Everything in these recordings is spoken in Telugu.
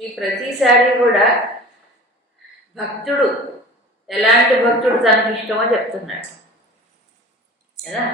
ఈ ప్రతిసారి కూడా భక్తుడు ఎలాంటి భక్తుడు తనకి ఇష్టమో చెప్తున్నాడు కదా.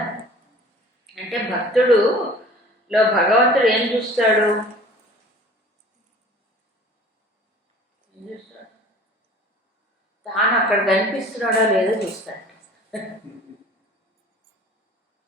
అంటే భక్తుడులో భగవంతుడు ఏం చూస్తాడు? తాను అక్కడ కనిపిస్తున్నాడో లేదో చూస్తాడు.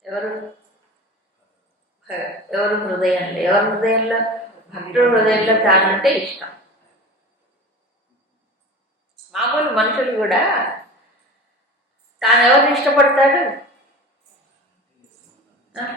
ఎవరు హృదయంలో, ఎవరి హృదయంలో? భక్తుడు హృదయంలో తానంటే ఇష్టం. మామూలు మనుషులు కూడా తాను ఎవరిని ఇష్టపడతాడు?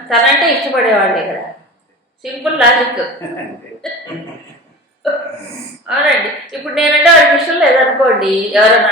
తనంటే ఇష్టపడేవాళ్ళే కదా. Simple logic. అవునండి. ఇప్పుడు నేనంటే వాళ్ళకి ఇష్టం లేదనుకోండి, ఎవరైనా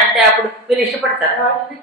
అంటే అప్పుడు మీరు ఇష్టపడతారా వాళ్ళని?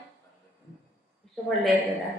ఇష్టపడలేదు కదా.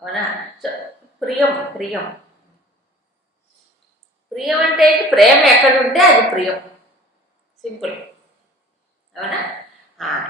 అవునా? సో ప్రియం ప్రియం ప్రియం అంటే ప్రేమ ఎక్కడుంటే అది ప్రియం. సింపుల్. అవునా?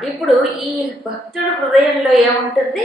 ఇప్పుడు ఈ భక్తుడు హృదయంలో ఏముంటుంది?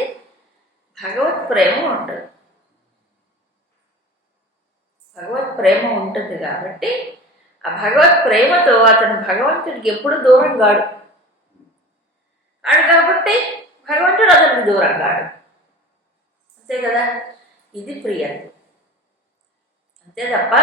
భగవత్ ప్రేమ ఉంటుంది. భగవత్ ప్రేమ ఉంటుంది కాబట్టి ఆ భగవత్ ప్రేమతో అతను భగవంతుడికి ఎప్పుడు దూరం కాడు కాబట్టి భగవంతుడు అతనికి దూరం కాడు. అంతే కదా. ఇది ప్రియం. అంతే తప్ప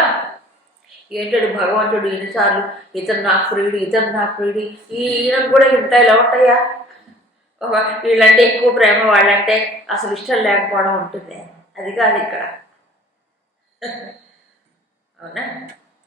ఏంటంటే భగవంతుడు ఎన్నిసార్లు ఇతను నాకు ప్రియుడు, ఇతను నాకు ప్రియుడు, ఈయనకు కూడా ఉంటాయి. ఇలా ఉంటాయా? వీళ్ళంటే ఎక్కువ ప్రేమ, వాళ్ళంటే అసలు ఇష్టం లేకపోవడం ఉంటుంది. అది కాదు ఇక్కడ. అవునా?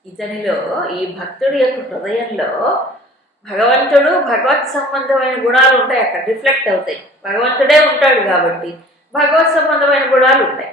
ఇతనిలో, ఈ భక్తుడి యొక్క హృదయంలో భగవంతుడు, భగవత్ సంబంధమైన గుణాలు ఉంటాయి. అక్కడ రిఫ్లెక్ట్ అవుతాయి. భగవంతుడే ఉంటాడు కాబట్టి భగవత్ సంబంధమైన గుణాలు ఉంటాయి.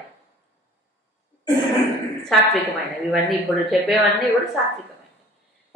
సాత్వికమైనవి. ఇవన్నీ ఇప్పుడు చెప్పేవన్నీ కూడా సాత్వికమైనవి.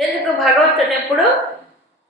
ఎందుకు? భగవంతుని ఎప్పుడు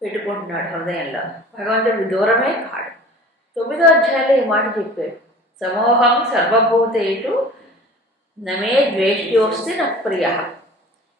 పెట్టుకుంటున్నాడు హృదయంలో. భగవంతుడికి దూరమే కాడు. 9వ అధ్యాయంలో ఈ మాట చెప్పాడు. సమోహం సర్వభూతేషు నమే ద్వేష్యోస్తి న ప్రియ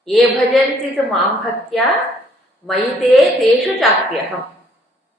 ఏ భజంతి మాం భక్త్యా మయితే తేషు చాప్యహం.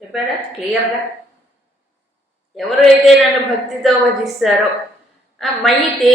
చెప్పాడా క్లియర్గా? ఎవరైతే నన్ను భక్తితో భజిస్తారో మయితే,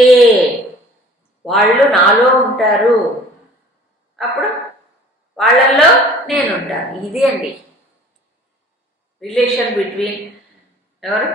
వాళ్ళు నాలో ఉంటారు, అప్పుడు వాళ్ళల్లో నేనుంటాను. ఇది అండి రిలేషన్ బిట్వీన్ ఎవరు?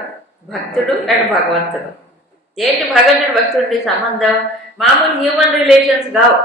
భక్తుడు అండ్ భగవంతుడు. ఏంటి భగవంతుడు భక్తుడి సంబంధం? మామూలు హ్యూమన్ రిలేషన్స్ కావు.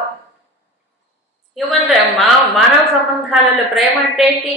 మానవ సంబంధాలలో ప్రేమ అంటే ఏంటి?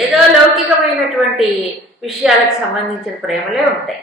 ఏదో లౌకికమైనటువంటి విషయాలకు సంబంధించిన ప్రేమలే ఉంటాయి.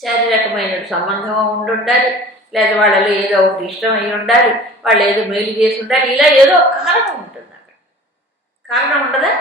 శారీరకమైన సంబంధం ఉండాలి, లేదా వాళ్ళలో ఏదో ఒకటి ఇష్టం అయి ఉండాలి, వాళ్ళు ఏదో మేలు చేసి ఉండాలి. ఇలా ఏదో కారణం ఉంటుంది. అక్కడ కారణం ఉండదా?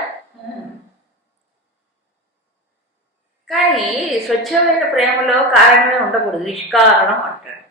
కానీ స్వచ్ఛమైన ప్రేమలో కారణమే ఉండకూడదు. నిష్కారణం అంటాడు.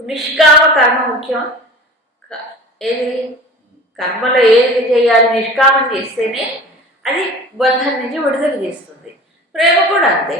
నిష్కామ కర్మ ముఖ్యం. ఏది కర్మలో ఏది చేయాలి? నిష్కామం చేస్తేనే అది బంధం నుంచి విడుదల చేస్తుంది. ప్రేమ కూడా అంతే,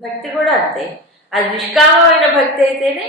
భక్తి కూడా అంతే. అది నిష్కామమైన భక్తి అయితేనే,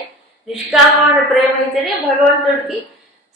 నిష్కామమైన ప్రేమ అయితేనే భగవంతుడికి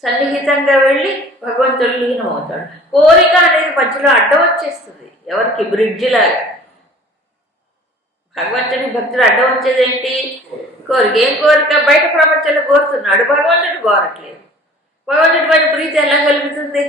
సన్నిహితంగా వెళ్ళి భగవంతుడు లీనమవుతాడు. కోరిక అనేది మధ్యలో అడ్డం వచ్చేస్తుంది. ఎవరికి? బ్రిడ్జి లాగా. భగవంతుడి భక్తుడు అడ్డం వచ్చేది ఏంటి? కోరిక. ఏం కోరిక? బయట ప్రపంచంలో కోరుతున్నాడు, భగవంతుడు కోరట్లేదు. భగవంతుడి పైన ప్రీతి ఎలా కలుగుతుంది?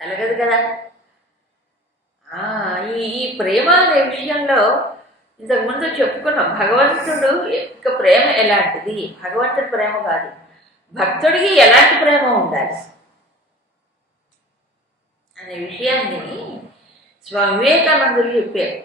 కలగదు కదా. ఈ ప్రేమ అనే విషయంలో ఇంతకుముందు చెప్పుకున్నాం. భగవంతుడు యొక్క ప్రేమ ఎలాంటిది? భగవంతుడి ప్రేమ కాదు, భక్తుడికి ఎలాంటి ప్రేమ ఉండాలి అనే విషయాన్ని స్వామి వివేకానందులు చెప్పారు.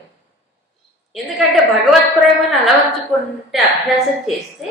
ఎందుకంటే భగవత్ ప్రేమను అలవర్చుకుంటే, అభ్యాసం చేస్తే,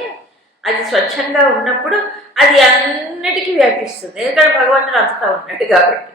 అది స్వచ్ఛంగా ఉన్నప్పుడు అది అన్నిటికీ వ్యాపిస్తుంది. ఎందుకంటే భగవంతుడు అంతటా ఉన్నాడు కాబట్టి.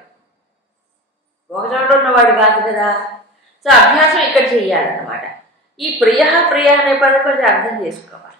ఒక చోట ఉన్నవాడు కాదు కదా. సో అభ్యాసం ఇక్కడ చెయ్యాలన్నమాట. ఈ ప్రియ అనే పదం కొంచెం అర్థం చేసుకోవాలి.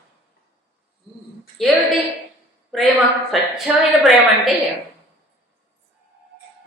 ఏమిటి ప్రేమ? స్వచ్ఛమైన ప్రేమ అంటే ఏమిటి?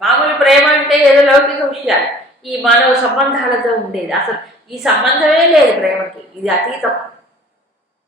మామూలు ప్రేమ అంటే ఏదో లౌకిక విషయాలు, ఈ మానవ సంబంధాలతో ఉండేది. అసలు ఈ సంబంధమే లేదు ప్రేమకి. ఇది అతీతం.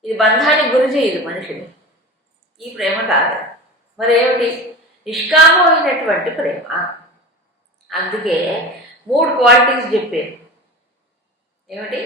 ఇది బంధానికి గురి చేయదు మనిషిని. ఈ ప్రేమ కాదు. మరేమిటి? నిష్కామమైనటువంటి ప్రేమ. అందుకే 3 క్వాలిటీస్ చెప్పారు. ఏమిటి?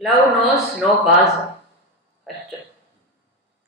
Love knows no cause. First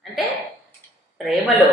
అంటే ప్రేమలో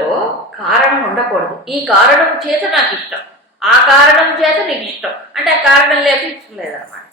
కారణం ఉండకూడదు. ఈ కారణం చేత నాకు ఇష్టం, ఆ కారణం చేత నీకు ఇష్టం అంటే ఆ కారణం లేక ఇష్టం లేదన్నమాట.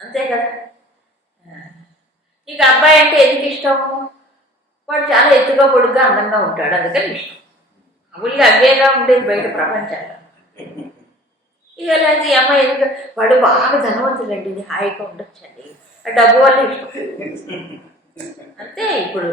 అంతే కదా. నీకు అబ్బాయి అంటే ఎందుకు ఇష్టం? వాడు చాలా ఎత్తుగా పొడుగ్గా అందంగా ఉంటాడు అందుకని ఇష్టం. అప్పుడుగా అవేగా ఉండేది బయట ప్రపంచంలో. ఇక లేదు ఈ అమ్మాయి ఎందుకు, వాడు బాగా ధనవంతుడండి, ఇది హాయిగా ఉండొచ్చండి, డబ్బు వల్ల ఇష్టం. అంతే. ఇప్పుడు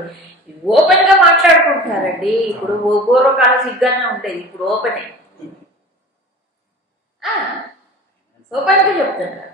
ఓపెన్గా మాట్లాడుకుంటున్నారండి. ఇప్పుడు పూర్వకాలం సిగ్గానే ఉండేది, ఇప్పుడు ఓపెనే, ఓపెన్గా చెప్తున్నారు.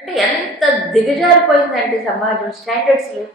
అంటే ఎంత దిగజారిపోయిందంటే సమాజం, స్టాండర్డ్స్ లేవు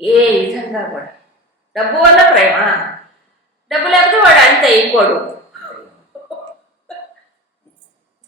ఏ విధంగా కూడా. డబ్బు వల్ల ప్రేమ, డబ్బు లేకపోతే వాడు అంత అయిపోడు.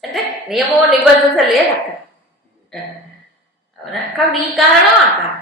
అంటే నియమో నిబద్ధత లేదు అక్కడ. అవునా? కాబట్టి ఈ కారణం ఆ కారణం.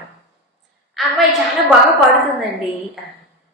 అమ్మాయి చాలా బాగా పాడుతుందండి,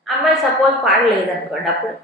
అమ్మాయి సపోజ్ పాడలేదనుకోండి, అప్పుడు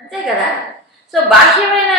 అంతే కదా. సో బాహ్యమైన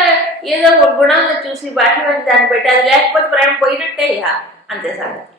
ఏదో గుణాలను చూసి బాహ్యమైన దాన్ని పెట్టి అది లేకపోతే ప్రేమ పోయినట్టే అంతే సంగతి.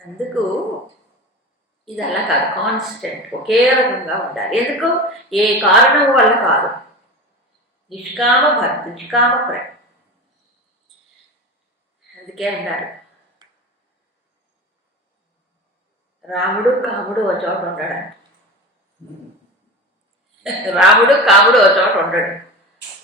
అందుకు ఇది అలా కాదు, కాన్స్టెంట్ ఒకే రకంగా ఉండాలి. ఎందుకు? ఏ కారణం వల్ల కాదు, నిష్కామ భక్తి, నిష్కామ ప్రేమ. అందుకే అన్నారు రాముడు కాముడు ఒక చోట ఉండడు, రాముడు కాముడు ఒక చోట ఉండడు.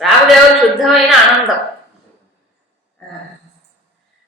రాముడు ఎవరు? శుద్ధమైన ఆనందం.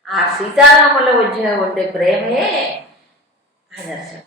ఆ సీతారాముల మధ్య ఉండే ప్రేమే ఆదర్శం.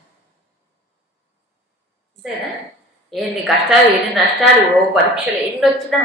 అంతేనా? ఎన్ని కష్టాలు ఎన్ని నష్టాలు, ఓ పరీక్షలు ఎన్ని వచ్చినా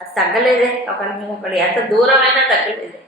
అది తగ్గలేదే, ఒకరి మీద ఒకరు ఎంత దూరమైనా తగ్గలేదే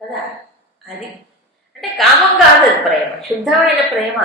కదా. అది అంటే కామం కాదు, అది ప్రేమ, శుద్ధమైన ప్రేమ.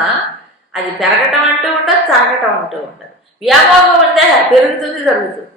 అది పెరగటం అంటూ ఉండదు, తరగటం అంటూ ఉండదు. వ్యామోహం ఉందా, పెరుగుతుంది తరుగుతుంది.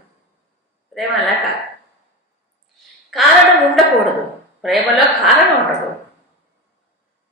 ప్రేమ అలా కాదు. కారణం ఉండకూడదు, ప్రేమలో కారణం ఉండకూడదు.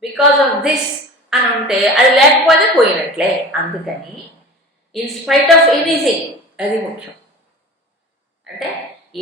బికాజ్ ఆఫ్ దిస్ అని ఉంటే అది లేకపోతే పోయినట్లే. అందుకని ఇన్ స్పైట్ ఆఫ్ ఎనీథింగ్, అది ముఖ్యం. అంటే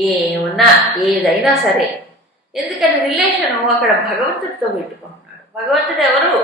ఏమున్నా ఏదైనా సరే, ఎందుకని రిలేషను అక్కడ భగవంతుడితో పెట్టుకుంటున్నాడు. భగవంతుడు ఎవరు?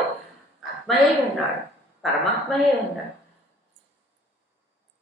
ఆత్మయే ఉన్నాడు, పరమాత్మయే ఉన్నాడు.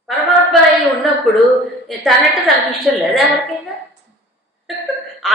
పరమాత్మ అయి ఉన్నప్పుడు తనంటే తనకి ఇష్టం లేదు ఎవరికైనా.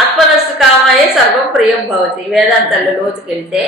ఆత్మనస్సు కామాయే సర్వం ప్రియం భవతి. వేదాంతాల్లో లోతుకెళ్తే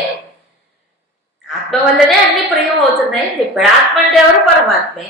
ఆత్మ వల్లనే అన్ని ప్రియం అవుతున్నాయి చెప్పాడు. ఆత్మ అంటే ఎవరు? పరమాత్మే.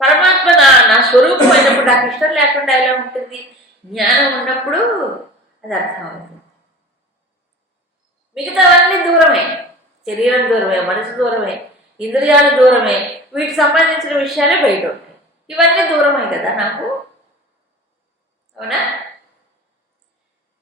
పరమాత్మ నా స్వరూపం అయినప్పుడు నాకు ఇష్టం లేకుండా ఎలా ఉంటుంది? జ్ఞానం ఉన్నప్పుడు అది అర్థమవుతుంది. మిగతావన్నీ దూరమే, శరీరం దూరమే, మనసు దూరమే, ఇంద్రియాలు దూరమే, వీటికి సంబంధించిన విషయాలే బయట ఉంటాయి. ఇవన్నీ దూరమే కదా నాకు. అవునా?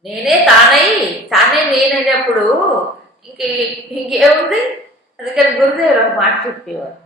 నేనే తానే నేనైనప్పుడు ఇంకేముంది? అందుకని గురుదేవులు ఒక మాట చెప్పేవారు,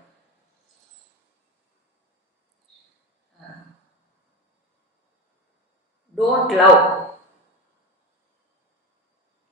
don't love,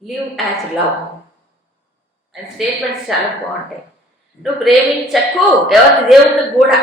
live as love. And statements చాలా బాగుంటాయి. నువ్వు ప్రేమించకు ఎవరిని, దేవుడిని కూడా.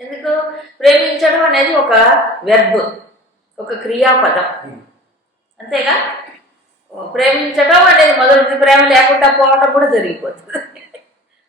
ఎందుకు? ప్రేమించడం అనేది ఒక వెర్బ్, ఒక క్రియాపదం, అంతేగా. ప్రేమించడం అనేది మొదటి, ప్రేమ లేకుండా పోవడం కూడా జరిగిపోతుంది,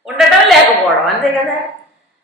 ఉండటం లేకపోవడం, అంతే కదా.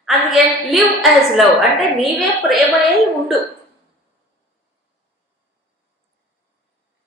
అందుకే లివ్ యాజ్ లవ్ అంటే నీవే ప్రేమయే ఉండు.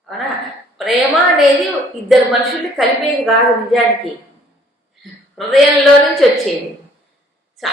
అవునా? ప్రేమ అనేది ఇద్దరు మనుషుల్ని కలిపేది కాదు, నిజానికి హృదయంలో నుంచి వచ్చేది.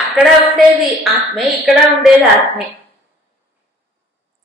అక్కడ ఉండేది ఆత్మే, ఇక్కడ ఉండేది ఆత్మే.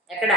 ఎక్కడ?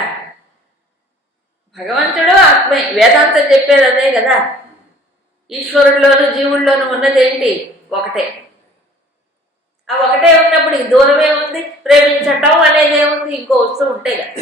భగవంతుడు ఆత్మే. వేదాంతం చెప్పేది అదే కదా. ఈశ్వరుల్లోనూ జీవుల్లోనూ ఉన్నదేంటి? ఒకటే. ఆ ఒకటే ఉన్నప్పుడు ఈ దూరమే ఉంది, ప్రేమించటం అనేది ఏముంది? ఇంకో వస్తువు ఉంటే కదా,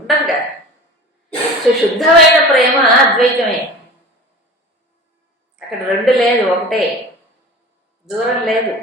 ఉండదు కదా. సో శుద్ధమైన ప్రేమ అద్వైతమే. అక్కడ రెండు లేదు, ఒకటే, దూరం లేదు.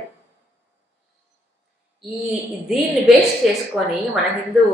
దీన్ని బేస్ చేసుకొని మన హిందూ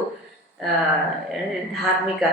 ధార్మిక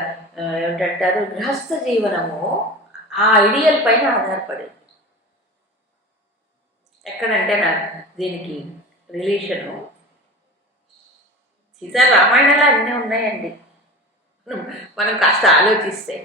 ఏమిటంటారు, గృహస్థ జీవనము ఆ ఐడియల్ పైన ఆధారపడేది. ఎక్కడంటే దీనికి రిలేషను సీతారామాయణాలు అన్నీ ఉన్నాయండి. మనం కాస్త ఆలోచిస్తే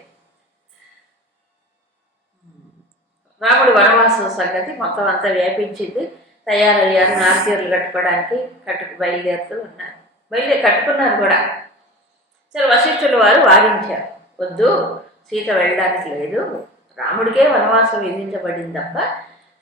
రాముడు వనవాసం సంగతి మొత్తం అంతా వ్యాపించింది. తయారయ్యారు, నాలుగేర్లు కట్టుకోవడానికి బయలుదేరుతూ ఉన్నారు. కట్టుకున్నారు కూడా. సరే, వశిష్ఠుల వారు వారించారు, వద్దు, సీత వెళ్ళడానికి లేదు, రాముడికే వనవాసం విధించబడింది తప్ప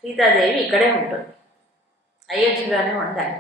సీతాదేవి ఇక్కడే ఉంటుంది, అయోధ్యలోనే ఉండాలి.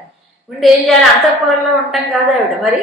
ఉండి ఏం చేయాలి? అంతఃపురంలో ఉంటాం కాదా ఆవిడ. మరి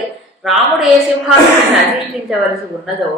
రాముడు ఏ సింహాసనాన్ని అధిష్ఠించవలసి ఉన్నదో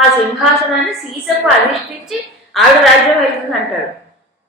ఆ సింహాసనాన్ని సీతమ్మ అధిష్ఠించి ఆవిడ రాజ్యం వెళ్తుంది అంటాడు.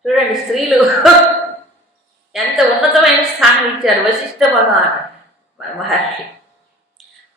చూడండి, స్త్రీలు ఎంత ఉన్నతమైన స్థానం ఇచ్చారు వశిష్ఠ మహర్షి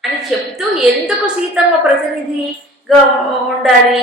అని చెప్తూ, ఎందుకు సీతమ్మ ప్రతినిధిగా ఉండాలి,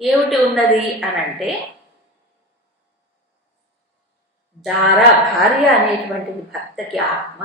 ఏమిటి ఉన్నది అని అంటే, భార్య అనేటువంటిది భర్తకి ఆత్మ.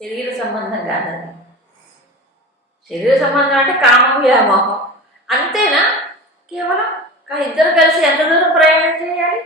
శరీర సంబంధం కాదది. శరీర సంబంధం అంటే కామం, వ్యామోహం అంతేనా? కేవలం ఇద్దరు కలిసి ఎంత దూరం ప్రయాణం చేయాలి?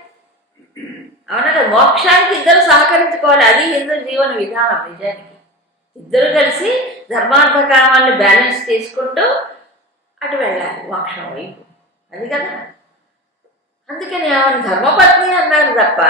అవునా కదా? మోక్షానికి ఇద్దరు సహకరించుకోవాలి. అది హిందూ జీవన విధానం. నిజానికి ఇద్దరు కలిసి ధర్మార్థ కామాన్ని బ్యాలెన్స్ చేసుకుంటూ అటు వెళ్ళాలి మోక్షం వైపు. అది కదా. అందుకని ఆమెను ధర్మపత్ని అన్నారు తప్ప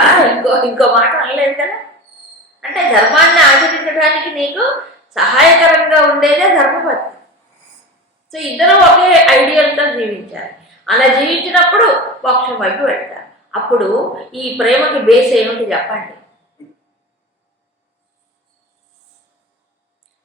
ఇంకో మాట అనలేదు కదా. అంటే ధర్మాన్ని ఆచరించడానికి నీకు సహాయకరంగా ఉండేదే ధర్మపత్ని. సో ఇద్దరు ఒకే ఐడియల్తో జీవించాలి. అలా జీవించినప్పుడు మోక్షం వైపు వెళ్తారు. అప్పుడు ఈ ప్రేమకి బేస్ ఏమిటి చెప్పండి?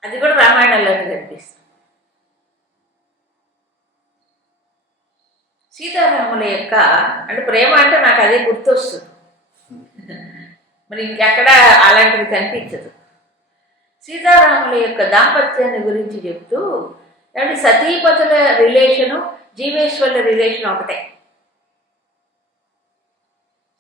అది కూడా రామాయణంలోనే కనిపిస్తుంది. సీతారాముల యొక్క అంటే ప్రేమ అంటే నాకు అదే గుర్తొస్తుంది. మరి ఇంకెక్కడ అలాంటిది కనిపించదు. సీతారాముల యొక్క దాంపత్యాన్ని గురించి చెప్తూ, అంటే సతీపతుల రిలేషను, జీవేశ్వరుల రిలేషన్ ఒకటే.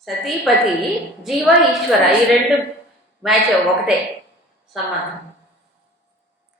సతీపతి, జీవ, ఈశ్వర, ఈ రెండు మ్యాచ్ ఒకటే సంబంధం.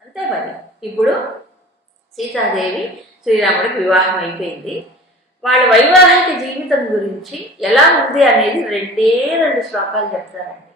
అంతే. మరి ఇప్పుడు సీతాదేవి శ్రీరాముడికి వివాహం అయిపోయింది. వాళ్ళ వైవాహిక జీవితం గురించి ఎలా ఉంది అనేది రెండు శ్లోకాలు చెప్తారండి.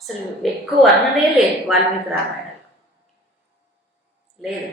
అసలు ఎక్కువ వర్ణనే లేదు వాల్మీకి రామాయణంలో. లేదు.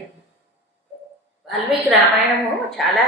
వాల్మీకి రామాయణము చాలా,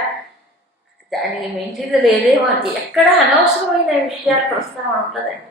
దానికి మించింది లేదేమో. అది ఎక్కడ అనవసరమైన విషయాలు ప్రస్తావన ఉంటుందండి.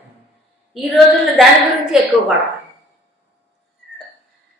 ఈ రోజుల్లో దాని గురించి ఎక్కువ పడతాం.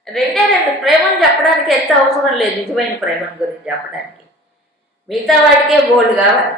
రెండు ప్రేమను చెప్పడానికి ఎంత అవసరం లేదు. నిజమైన ప్రేమను గురించి చెప్పడానికి మిగతా వాటికే బోల్డ్ కావాలి.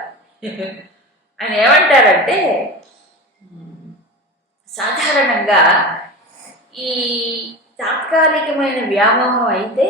ఆయన ఏమంటారంటే, సాధారణంగా ఈ తాత్కాలికమైన వ్యామోహం అయితే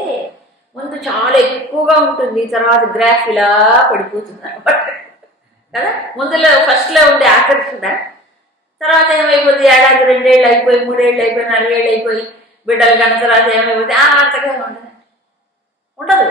ముందు చాలా ఎక్కువగా ఉంటుంది, తర్వాత గ్రాఫ్ ఇలా పడిపోతుంది అనమాట కదా. ముందులో ఫస్ట్లో ఉండే ఆకర్షణ తర్వాత ఏమైపోతుంది, ఏడాది 2 ఏళ్ళు అయిపోయి, 3 ఏళ్ళు అయిపోయి, 4 ఏళ్ళు అయిపోయి బిడ్డలు కన్నా తర్వాత ఏమైపోతుంది, అంతగా ఉండదు.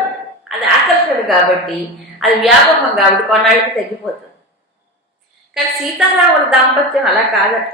అది ఆకర్షణ కాబట్టి, అది వ్యాపకం కాబట్టి కొన్నాళ్ళకి తగ్గిపోతుంది. కానీ సీతారాముల దాంపత్యం అలా కాదట.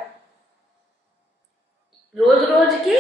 రోజు రోజుకి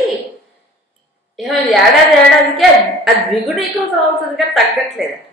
ఏమైంది, ఏడాదికి అది ద్విగుణీకృతం అవుతుంది కానీ తగ్గట్లేదట.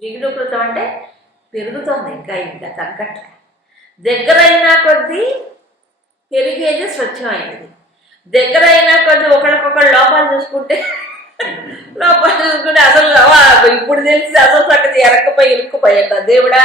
ద్విగుణీకృతం అంటే పెరుగుతోంది, ఇంకా తగ్గట్లే. దగ్గరైనా కొద్దీ పెరిగేది స్వచ్ఛమైనది. దగ్గరైనా కొద్దీ ఒకరికొకరు లోపాలు చూసుకుంటే అసలు ఇప్పుడు తెలిసి అసలు సంగతి ఇరుక్కుపోయి అంట దేవుడా.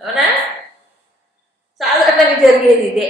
అవునా? సాధారణంగా జరిగేది ఇదే.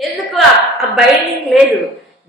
ఎందుకు? ఆ బైండింగ్ లేదు.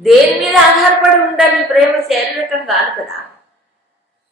దేని మీద ఆధారపడి ఉండాలి ప్రేమ? శారీరకం కాదు కదా.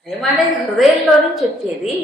ప్రేమ అనేది హృదయంలో నుంచి వచ్చేది.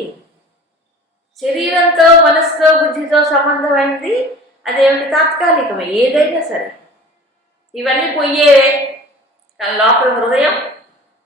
శరీరంతో, మనసుతో, బుద్ధితో సంబంధమైంది అదేమిటి? తాత్కాలికమే ఏదైనా సరే. ఇవన్నీ పోయేవే. కానీ లోపల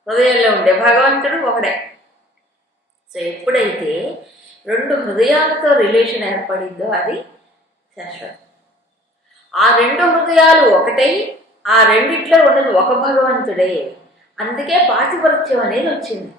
హృదయంలో ఉండే భగవంతుడు ఒకడే. సో ఎప్పుడైతే 2 హృదయాలతో రిలేషన్ ఏర్పడిందో అది శాశ్వతం. ఆ 2 హృదయాలు ఒకటై ఆ రెండిట్లో ఉన్నది ఒక భగవంతుడే. అందుకే పాతివ్రత్యం అనేది వచ్చింది.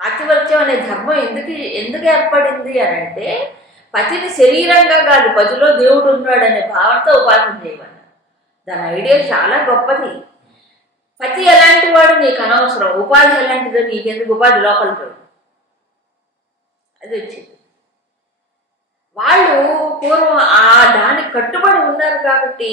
పాతివ్రత్యం అనే ధర్మం ఎందుకు ఏర్పడింది అని అంటే, పతిని శరీరంగా కాదు, పతిలో దేవుడు ఉన్నాడనే భావనతో ఉపాసన చేయమన్నారు. దాని ఐడియా చాలా గొప్పది. పతి ఎలాంటి వాడు నీకు అనవసరం, ఉపాధి ఎలాంటిదో నీకెందుకు, ఉపాధి లోపల చూడు. అది వచ్చింది. వాళ్ళు పూర్వం దానికి కట్టుబడి ఉన్నారు కాబట్టి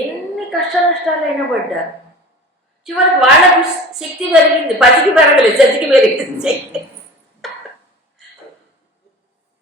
ఎన్ని కష్ట నష్టాలైనా పడ్డారు. చివరికి వాళ్ళకు శక్తి పెరిగింది, పతికి పెరగలేదు, సతికి పెరిగింది.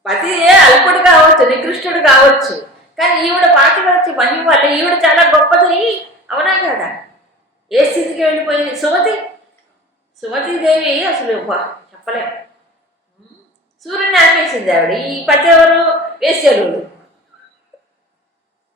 పతి అల్పుడు కావచ్చు, నికృష్టుడు కావచ్చు, కానీ ఈవిడ పాతివరచి మహిమ వల్ల ఈవిడ చాలా గొప్పది. అవునా కదా? ఏ స్థితికి వెళ్ళిపోయింది సుమతీదేవి అసలు చెప్పలేం. సూర్యుని ఆపేసింది ఆవిడ. ఈ పతి ఎవరు? వేశ్యలుడు,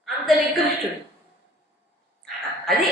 అంత నికృష్టుడు. అది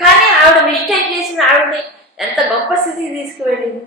కానీ ఆవిడ మిస్టేక్ చేసిన ఆవిడని ఎంత గొప్ప స్థితికి తీసుకువెళ్ళింది.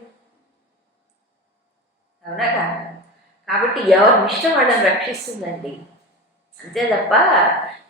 అవునా కదా? కాబట్టి ఎవరి నిష్ట వాళ్ళని రక్షిస్తుందండి, అంతే తప్ప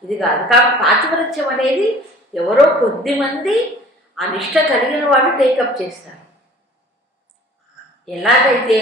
ఇది కాదు. కాబట్టి పాతివ్రత్యం అనేది ఎవరో కొద్ది మంది ఆ నిష్ట కలిగిన వాళ్ళు టేకప్ చేస్తారు. ఎలాగైతే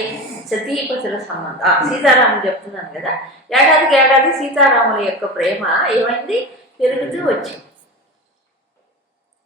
సతీపతుల సంబంధం, సీతారాములు చెప్తున్నాను కదా, ఏడాదికి ఏడాది సీతారాముల యొక్క ప్రేమ ఏమైంది? పెరుగుతూ వచ్చింది.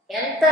ఎంత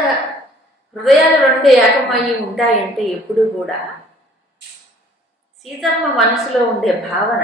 హృదయాలు రెండు ఏకమయ్యి ఉంటాయంటే ఎప్పుడు కూడా సీతమ్మ మనసులో ఉండే భావన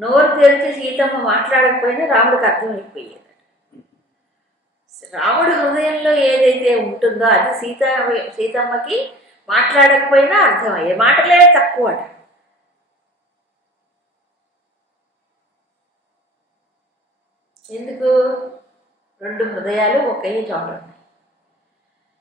నోరు తెరిచి సీతమ్మ మాట్లాడకపోయినా రాముడికి అర్థమైపోయేది. రాముడి హృదయంలో ఏదైతే ఉంటుందో అది సీతమ్మకి మాట్లాడకపోయినా అర్థమయ్యేది. మాటలే తక్కువ అట. ఎందుకు? రెండు హృదయాలు ఒకే చోట ఉన్నాయి.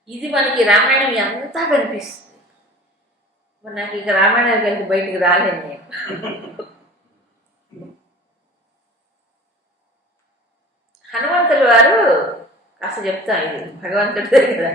ఇది మనకి రామాయణం ఎంతా కనిపిస్తుంది. మరి నాకు ఇక రామాయణం కలిసి బయటికి రాలేను నేను. హనుమంతుల వారు కాస్త చెప్తాం, ఇది భగవంతుడిదే కదా.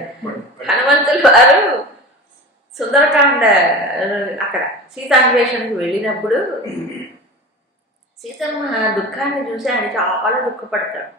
హనుమంతుల వారు సుందరకాండ అక్కడ సీతాన్వేషణకు వెళ్ళినప్పుడు సీతమ్మ దుఃఖాన్ని చూసి ఆయన చాలా దుఃఖపడతాడు.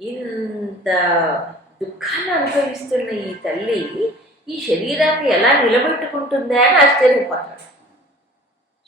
ఇంత దుఃఖాన్ని అనుభవిస్తున్న ఈ తల్లి ఈ శరీరాన్ని ఎలా నిలబెట్టుకుంటుందా అని ఆశ్చర్యపోతాడు.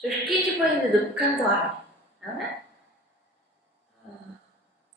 శుష్కించిపోయింది దుఃఖంతో. అవునా?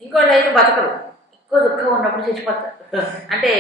ఇంకోళ్ళు అయితే బతకరు, ఎక్కువ దుఃఖం ఉన్నప్పుడు చచ్చిపోతారు, అంటే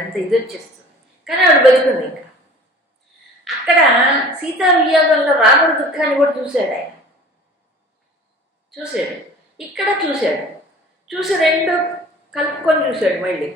అంత ఇది వచ్చేస్తుంది. కానీ ఆవిడ బతుకుంది. ఇంకా అక్కడ సీతా వియోగంలో రాముడి దుఃఖాన్ని కూడా చూశాడు ఆయన. చూశాడు, ఇక్కడ చూశాడు, చూసి రెండు కలుపుకొని చూశాడు మళ్ళీ.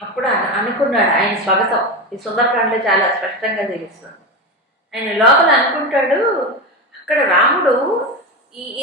అప్పుడు అనుకున్నాడు, ఆయన స్వాగతం ఈ సుందరకాండలో చాలా స్పష్టంగా తెలుస్తుంది. ఆయన లోపల అనుకుంటాడు, అక్కడ రాముడు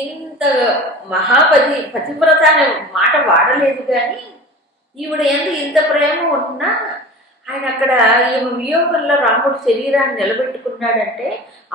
ఇంత పతివ్రత అనే మాట వాడలేదు, కానీ ఈవిడ ఇంత ప్రేమ ఉన్నా ఆయన అక్కడ ఈమె వియోగంలో రాముడు శరీరాన్ని నిలబెట్టుకున్నాడంటే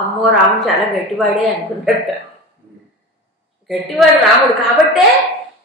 అమ్మో రాముడు చాలా గట్టివాడే అనుకున్నట్ట. గట్టివాడు రాముడు కాబట్టే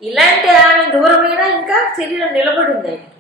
ఇలాంటి ఆమె దూరమైనా ఇంకా శరీరం నిలబడింది ఆయనకి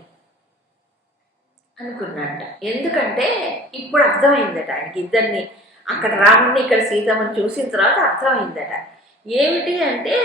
అనుకున్నట్ట. ఎందుకంటే ఇప్పుడు అర్థమైందట ఆయనకి, ఇద్దరిని అక్కడ రాముడిని ఇక్కడ సీతమ్మని చూసిన తర్వాత అర్థమైందట. ఏమిటి అంటే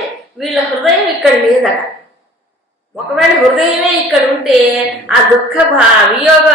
వీళ్ళ హృదయం ఇక్కడ లేదట. ఒకవేళ హృదయమే ఇక్కడ ఉంటే ఆ వియోగ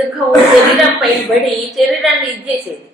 దుఃఖం శరీరంపై పడి శరీరాన్ని ఇచ్చేసేది.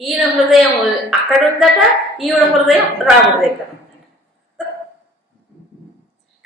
ఈయన హృదయం అక్కడ ఉందట, ఈవిడ హృదయం రాముడి దగ్గర ఉందట.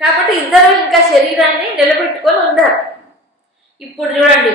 కాబట్టి ఇద్దరు ఇంకా శరీరాన్ని నిలబెట్టుకొని ఉన్నారు. ఇప్పుడు చూడండి,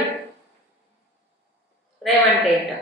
ప్రేమ అంటే ఏంటో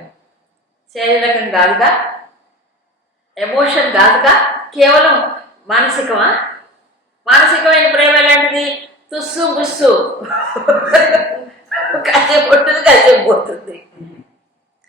శారీరకం కాదుగా, ఎమోషన్ కాదుగా, కేవలం మానసికమా? మానసికమైన ప్రేమ ఎలాంటిది? తుస్సు గుస్సు, కాసేపు ఉంటుంది, కాసేపు పోతుంది,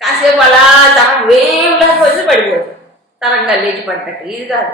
కాసేపు అలా తరం వేవ్లాగా వచ్చి పడిపోతుంది, తరంగా లేచి పడ్డట్టు. ఇది కాదు,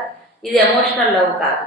ఇది ఎమోషనల్ లవ్ కాదు,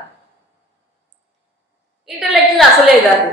ఇంటలెక్చువల్ అసలే కాదు.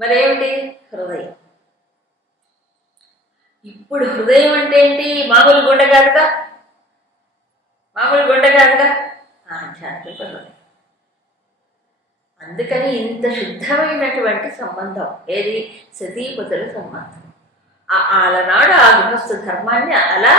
మరేమిటి? హృదయం. ఇప్పుడు హృదయం అంటే ఏంటి? మామూలు గుండె కాదుగా, మామూలు గుండె కాదుగా, ఆధ్యాత్మిక హృదయం. అందుకని ఇంత శుద్ధమైనటువంటి సంబంధం ఏది? సతీపతుల సంబంధం. అలనాడు ఆ గృహస్థ ధర్మాన్ని అలా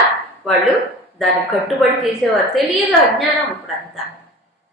వాళ్ళు దాన్ని కట్టుబడి చేసేవారు. తెలియదు, అజ్ఞానం ఇప్పుడంతా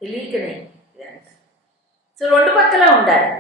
తెలియకనే. సో రెండు పక్కల ఉండాలి,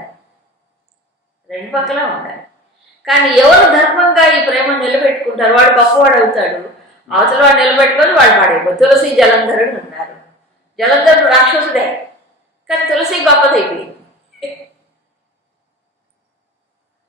రెండు పక్కల ఉండాలి. కానీ ఎవరు ధర్మంగా ఈ ప్రేమ నిలబెట్టుకుంటారు వాడు గొప్పవాడు అవుతాడు, అవతల వాడు నిలబెట్టుకొని వాడు పాడైపోయి. తులసి జలంధరుడు ఉన్నారు. జలంధరుడు రాక్షసుడే, కానీ తులసి గొప్పదైపోయింది.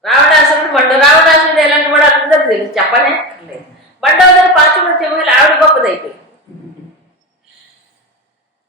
రావణాసురుడు ఎలాంటి వాడు అందరూ తెలుసు, చెప్పనే లేదు. బండోదరు పాతివ్రత్యం ఆవిడ గొప్పదైపోయింది.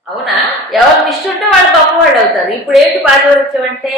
అవునా? ఎవరు నిష్ఠ ఉంటే వాళ్ళు గొప్పవాళ్ళు అవుతారు. ఇప్పుడు ఏంటి పాతివ్రత్యం అంటే?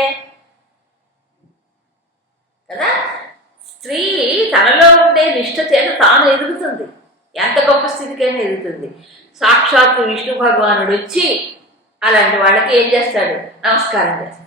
కదా. స్త్రీ తనలో ఉండే నిష్ఠ చేత తాను ఎదుగుతుంది, ఎంత గొప్ప స్థితికైనా ఎదుగుతుంది. సాక్షాత్తు విష్ణు భగవానుడు వచ్చి అలాంటి వాళ్ళకి ఏం చేస్తాడు? నమస్కారం చేస్తాడు.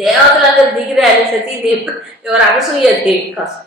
దేవతలందరూ దిగిరాలి సతీదేవి ఎవరు? అనసూయ దేవి కోసం.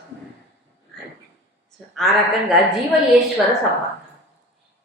ఆ రకంగా జీవ ఈశ్వర సంబంధం.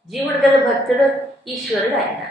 జీవుడు కదా భక్తుడు, ఈశ్వరుడు ఆయన.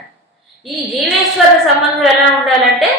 ఈ జీవేశ్వర సంబంధం ఎలా ఉండాలంటే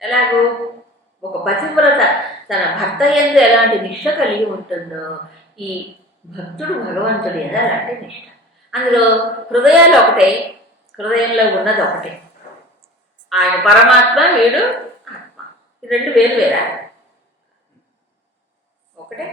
ఎలాగూ ఒక పతివ్రత తన భర్త యందు ఎలాంటి నిష్ఠ కలిగి ఉంటుందో ఈ భక్తుడు భగవంతుడు ఏదో అలాంటి నిష్ఠ. అందులో హృదయాలు ఒకటే, హృదయంలో ఉన్నది ఒకటే. ఆయన పరమాత్మ, వీడు ఆత్మ. ఈ రెండు వేరు వేరా? ఒకటే,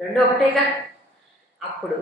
రెండు ఒకటేగా. అప్పుడు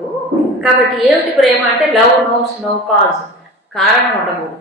కాబట్టి ఏమిటి ప్రేమ అంటే లవ్ నోస్ నో కాజ్, కారణం ఉండకూడదు.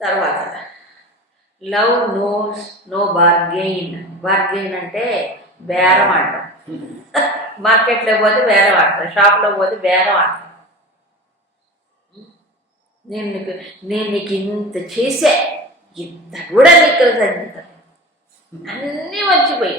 తర్వాత love knows no bargain. Bargain అంటే బేరం ఆడటం. మార్కెట్లో పోతే బేరం ఆడతాం, షాప్లో పోతే బేరం ఆడతాం. నేను నీకు ఇంత చేసే, ఇంత కూడా నీకు సంగీతం అన్నీ మర్చిపోయి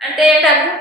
అంటే ఏంటంటే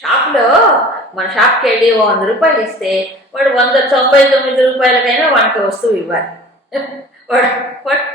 షాప్లో మన షాప్కి వెళ్ళి 100 రూపాయలు ఇస్తే వాడు 199 రూపాయలకైనా వాడికి వస్తువు ఇవ్వాలి. వాడు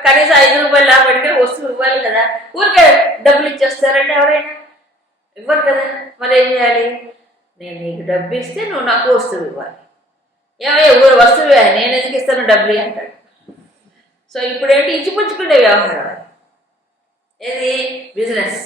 కనీసం 5 రూపాయలు లాభడికే వస్తువు ఇవ్వాలి కదా. ఊరికే డబ్బులు ఇచ్చేస్తారంటే ఎవరైనా ఇవ్వరు కదా. మరి ఏం చేయాలి? నేను నీకు డబ్బు ఇస్తే నువ్వు నాకు వస్తువు ఇవ్వాలి. ఏమయ్యా ఊరు వస్తువు నేను ఎందుకు ఇస్తాను డబ్బులు అంటాడు. సో ఇప్పుడు ఏంటి? ఇచ్చిపుచ్చుకునే వ్యవహారం. ఏది? బిజినెస్.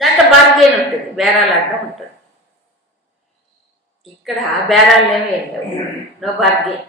దాంట్లో బార్గెయిన్ ఉంటుంది, బేరాలు అడ్డం ఉంటుంది. ఇక్కడ బేరాలు ఏమి లేవు, నో బార్గెయిన్.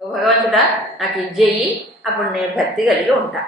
భగవంతుడా నాకు ఇది చెయ్యి, అప్పుడు నేను భక్తి కలిగి ఉంటా.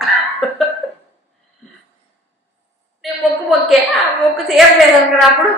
నేను మొక్కే ఆ మొక్కు తీరలేదు అనుకున్నప్పుడు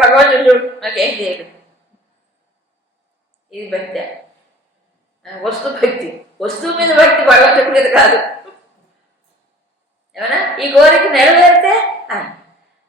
భగవంతుడు చూడు నాకేం చేయడు. ఇది భక్తి, వస్తు భక్తి. వస్తువు మీద భక్తి, భగవంతుడి మీద కాదు. ఏమన్నా ఈ కోరిక నెరవేరితే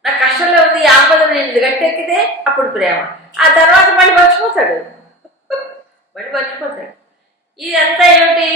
నా కష్టంలో ఉంది, ఆపద నేను గట్టెక్కితే అప్పుడు ప్రేమ. ఆ తర్వాత మళ్ళీ మర్చిపోతాడు, మళ్ళీ మర్చిపోతాడు. ఇదంతా ఏమిటి?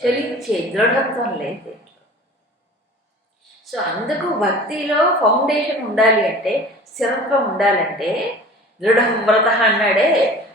చలించే దృఢత్వం లేదు. సో అందుకు భక్తిలో ఫౌండేషన్ ఉండాలి అంటే, స్థిరత్వం ఉండాలంటే, దృఢం వ్రత అన్నాడే,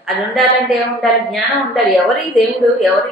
అది ఉండాలంటే ఏముండాలి? జ్ఞానం ఉండాలి. ఎవరి దేవుడు, ఎవరి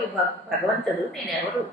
భగవంతుడు, నేనెవరు,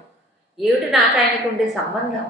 ఏమిటి నాకు ఆయనకు ఉండే సంబంధం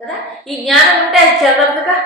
కదా. ఈ జ్ఞానం ఉంటే అది చెదరదుగా.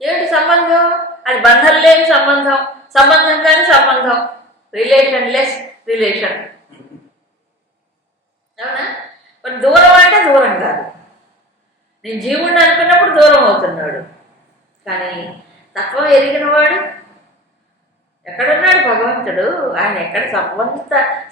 ఏమిటి సంబంధం? అది బంధం లేని సంబంధం, సంబంధం కాని సంబంధం, రిలేషన్ లెస్ రిలేషన్. అవునా? మరి దూరం అంటే దూరం కాదు. నేను జీవుడిని అనుకున్నప్పుడు దూరం అవుతున్నాడు, కానీ తత్వం ఎరిగిన వాడు ఎక్కడున్నాడు? భగవంతుడు. ఆయన ఎక్కడ?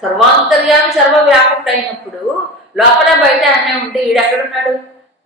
సర్వాంతర్యామి సర్వవ్యాపకుడు అయినప్పుడు లోపల బయట ఆయనే ఉంటే వీడెక్కడున్నాడు?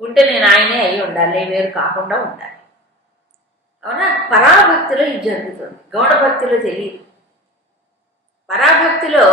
ఉంటే నేను ఆయనే అయి ఉండాలి, వేరు కాకుండా ఉండాలి. అవునా? పరాభక్తిలో ఇది జరుగుతుంది, గౌణ భక్తిలో తెలియదు. పరాభక్తిలో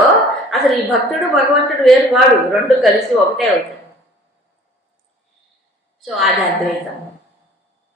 అసలు ఈ భక్తుడు భగవంతుడు వేరు కాడు, రెండు కలిసి ఒకటే అవుతుంది. సో అది అద్వైతం,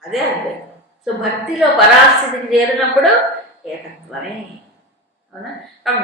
అదే అద్వైతం. సో భక్తిలో పరాస్థితికి చేరినప్పుడు ఏకత్వమే. అవునా?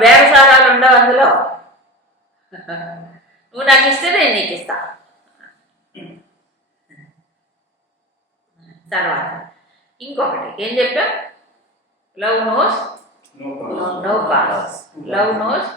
బేరసారాలు ఉండవు అందులో. నువ్వు నాకు ఇస్తే నేను నీకు ఇస్తా. తర్వాత ఇంకొకటి ఏం చెప్పా? Love knows no pass, love knows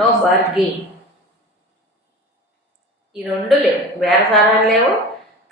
no bargain. ఈ రెండు లేవు, బేరసారాలు లేవు,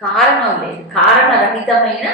కారణం లేదు. కారణరహితమైన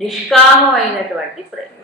నిష్కామమైనటువంటి ప్రేమ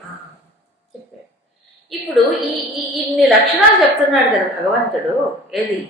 చెప్పాడు. ఇప్పుడు ఇన్ని లక్షణాలు చెప్తున్నాడు కదా భగవంతుడు. ఏది?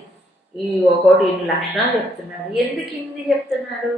ఈ ఒకటి ఇన్ని లక్షణాలు చెప్తున్నాడు. ఎందుకు ఇన్ని చెప్తున్నాడు?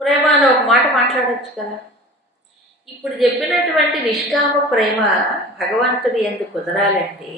ప్రేమ అని ఒక మాట మాట్లాడచ్చు కదా. ఇప్పుడు చెప్పినటువంటి నిష్కామ ప్రేమ భగవంతుడు ఎందుకు కుదరాలంటే,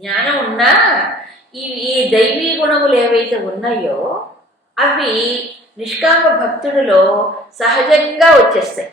జ్ఞానం ఉన్నా ఈ దైవీ గుణములు ఏవైతే ఉన్నాయో అవి నిష్కామ భక్తుడిలో సహజంగా వచ్చేస్తాయి.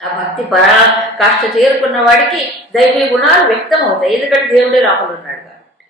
ఆ భక్తి పరాకాష్ఠ చేరుకున్న వాడికి దైవీ గుణాలు వ్యక్తం అవుతాయి, ఎందుకంటే దేవుడే లోపల ఉన్నాడు కాబట్టి.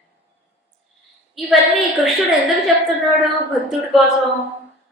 ఇవన్నీ కృష్ణుడు ఎందుకు చెప్తున్నాడు భక్తుడి కోసం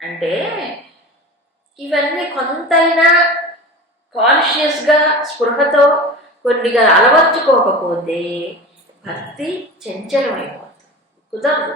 అంటే, ఇవన్నీ కొంతైనా కాన్షియస్గా స్పృహతో కొన్నిగా అలవర్చుకోకపోతే భక్తి చంచలమైపోతుంది, కుదరదు.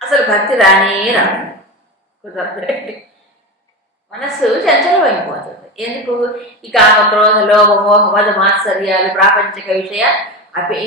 అసలు భక్తి రానే రాదు, కుదరదు. మనస్సు చంచలమైపోతుంది. ఎందుకు? ఈ కామ క్రోధ లోభ మోహ మద మాత్సర్యాలు ప్రాపంచిక విషయ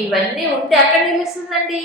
ఇవన్నీ ఉంటే ఎక్కడ నిలుస్తుందండి?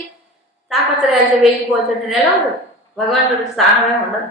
తాపత్రయాలతో వేగిపోతుంది, నిలవదు. భగవంతుడి స్థానమే ఉండదు,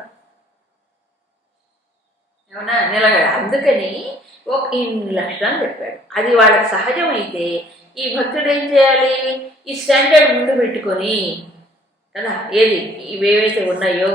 ఏమన్నా నిలగడ. అందుకని ఇన్ని లక్షణాలు చెప్పాడు. అది వాళ్ళకి సహజమైతే ఈ భక్తుడు ఏం చేయాలి? ఈ స్టాండర్డ్ ముందు పెట్టుకొని కదా, ఏది ఇవేవైతే ఉన్నాయో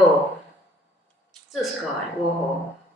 చూసుకోవాలి. ఓహో,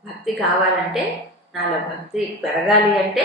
భక్తి కావాలంటే, నాలో భక్తి పెరగాలి అంటే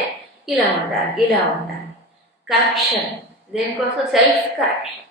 ఇలా ఉండాలి, ఇలా ఉండాలి. కరెక్షన్, దేనికోసం? Self correction.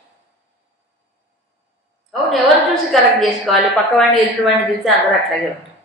అవును, ఎవరు చూసి కరెక్ట్ చేసుకోవాలి? పక్కవాడిని ఎదుటివాడిని చూసి అందరూ అట్లాగే ఉంటారు.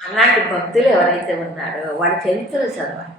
అలాంటి భక్తులు ఎవరైతే ఉన్నారో వాళ్ళ చరిత్రలు చదవాలి,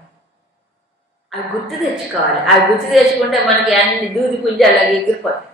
అవి గుర్తు తెచ్చుకోవాలి. అవి గుర్తు తెచ్చుకుంటే మనకి అన్ని దూది పుంజి అలాగే ఎగిరిపోతాయి.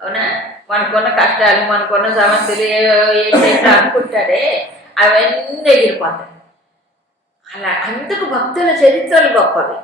అవునా? మనకున్న కష్టాలు, మనకున్న సమస్యలు ఏంటంటే అనుకుంటాడే అవన్నీ ఎగిరిపోతాయి. అలా అందుకు భక్తుల చరిత్రలు గొప్పవి.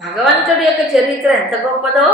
భగవంతుడి యొక్క చరిత్ర ఎంత గొప్పదో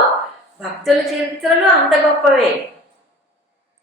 భక్తుల చరిత్రలు అంత గొప్పవే.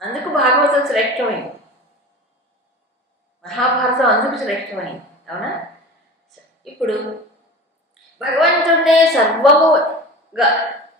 అందుకు భాగవతం శ్రేష్టమైంది, మహాభారతం అందుకు శ్రేష్టమైంది. అవునా? ఇప్పుడు భగవంతుడే సర్వముగా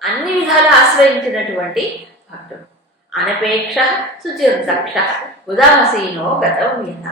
అన్ని విధాలు ఆశ్రయించినటువంటి భక్తుడు. అనపేక్ష శుచిర్దక్ష ఉదాసీనో గతం విన.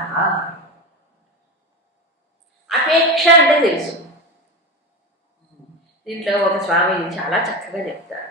అపేక్ష అంటే తెలుసు. దీంట్లో ఒక స్వామి చాలా చక్కగా చెప్తారు.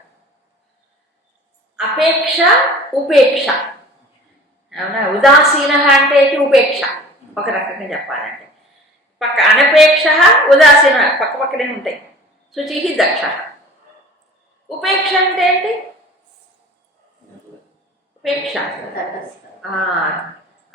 అపేక్ష ఉపేక్ష. అవునా? ఉదాసీన అంటే ఉపేక్ష ఒక రకంగా చెప్పాలంటే. పక్క అనపేక్ష ఉదాసీన పక్క పక్కనే ఉంటాయి. శుచి దక్ష. ఉపేక్ష అంటే ఏంటి? ఉపేక్ష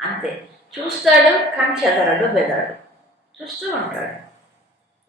అంతే, చూస్తాడు కానీ చెదరడు బెదరడు, చూస్తూ ఉంటాడు.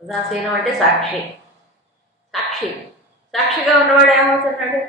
ఉదాసీనం అంటే సాక్షి. సాక్షిగా ఉన్నవాడు ఏమవుతున్నాడు?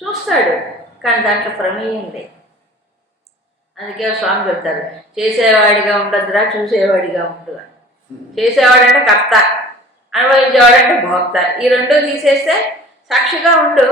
చూస్తాడు కానీ దాంట్లో ప్రమేయం లేదు. అందుకే స్వామి చెప్తారు, చేసేవాడిగా ఉండద్దురా చూసేవాడిగా ఉండు అని. చేసేవాడంటే కర్త, అనుభవించేవాడంటే భోక్త. ఈ రెండు తీసేస్తే సాక్షిగా ఉండు.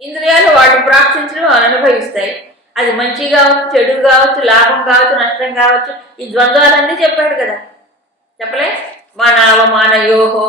ఇంద్రియాలు వాటిని ప్రాప్తించడం అనుభవిస్తాయి. అది మంచి కావచ్చు, చెడు కావచ్చు, లాభం కావచ్చు, నష్టం కావచ్చు. ఈ ద్వంద్వాలన్నీ చెప్పాడు కదా, చెప్పలే? మానవమానయోహో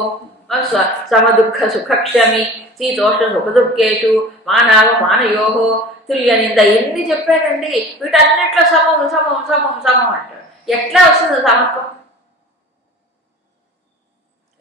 సమదుఃఖ సుఖక్షమి శీతోష్ణ సుఖదుఃఖేషు మానవమానయోహో తుల్య నింద. ఎన్ని చెప్పాడండి. వీటన్నిట్లో సమం సమం సమం సమం అంటాడు. ఎట్లా వస్తుంది సమత్వం?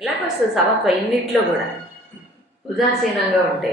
ఎలాగొస్తుంది సమత్వం? ఇన్నిట్లో కూడా ఉదాసీనంగా ఉంటే,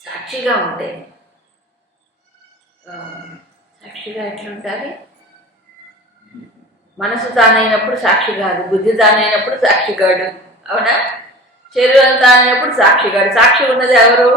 సాక్షిగా ఉంటే. సాక్షిగా ఎట్లుంటారు? మనసు తానైనప్పుడు సాక్షి కాదు, బుద్ధి తానైనప్పుడు సాక్షి కాడు. అవునా? శరీరం తానైనప్పుడు సాక్షి కాడు. సాక్షి ఉన్నది ఎవరు?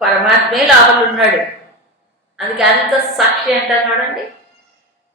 పరమాత్మే లోపల ఉన్నాడు. అందుకే అంత సాక్షి అంటారు చూడండి,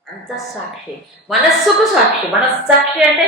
అంత సాక్షి. మనస్సుకు సాక్షి. మనస్సాక్షి అంటే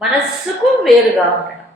మనస్సుకు వేరుగా ఉండడం,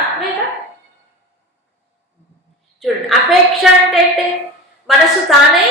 ఆత్మేగా. చూడండి, అపేక్ష అంటే ఏంటి? మనస్సు తానే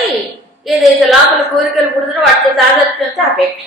ఏదైతే లోపల కోరికలు పుడుతుందో వాటితో తాదత్యంతో అపేక్ష.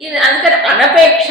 ఇది అందుకని అనపేక్ష,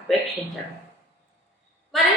అపేక్షించడం. మరి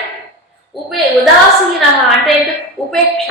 ఉదాసీన అంటే ఏంటి? ఉపేక్ష.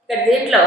ఇక్కడ దీంట్లో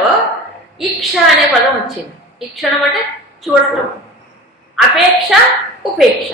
ఈక్ష అనే పదం వచ్చింది. ఈక్షణం అంటే చూడటం. అపేక్ష ఉపేక్ష.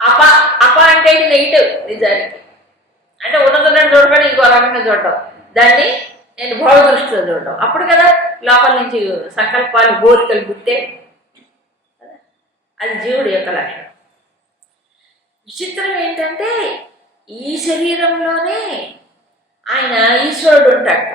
అప అంటే నెగిటివ్, నిజానికి అంటే ఉన్నతున్నట్టు చూడడం, ఇంకో రకంగా చూడటం. దాన్ని నేను భావ దృష్టిలో చూడటం. అప్పుడు కదా లోపల నుంచి సంకల్పాలు కోరికలు పుట్టే. అది జీవుడు యొక్క లక్షణం. విచిత్రం ఏంటంటే ఈ శరీరంలోనే ఆయన ఈశ్వరుడు ఉంటాడట.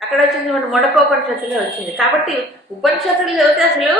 అక్కడ వచ్చింది మన మొండకోపనిషత్తులో వచ్చింది. కాబట్టి ఉపనిషత్తులు చదివితే అసలు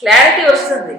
క్లారిటీ వస్తుంది.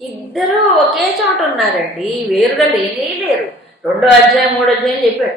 ఇద్దరూ ఒకే చోట ఉన్నారండి, వేరుగా లేనే లేరు. 2వ అధ్యాయం 3వ అధ్యాయం చెప్పాడు.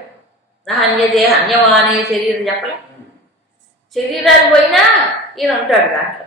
నా అన్యదే అన్యమానే శరీరం చెప్పలే. శరీరాలు పోయినా ఈయన ఉంటాడు, దాంట్లో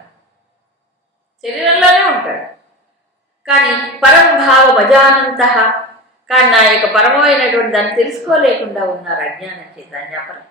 శరీరంలోనే ఉంటాడు. కానీ పరంభావ భజానంత, కానీ నా యొక్క పరమైనటువంటి దాన్ని తెలుసుకోలేకుండా ఉన్నారు అజ్ఞానం చేత అని చెప్పలే.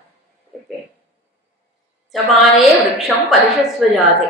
సమానే వృక్షం పరిషస్వజాతే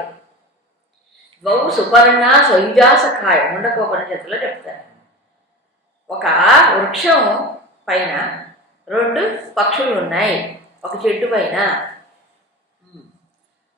ద్వౌ సుపర్ణ సయుజా సఖాయ ముండకోపనిషత్తులో చెప్తారు. ఒక వృక్షం పైన 2 పక్షులు ఉన్నాయి. ఒక చెట్టు పైన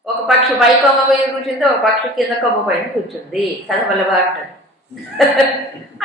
ఒక పక్షి పై కొమ్మ మీద కూర్చుంది, ఒక పక్షి కింద కొమ్మ పైన కూర్చుంది. కథ వల్లబా అంటారు.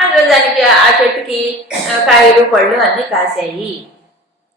అందులో దానికి ఆ చెట్టుకి కాయలు పళ్ళు అన్నీ కాసాయి.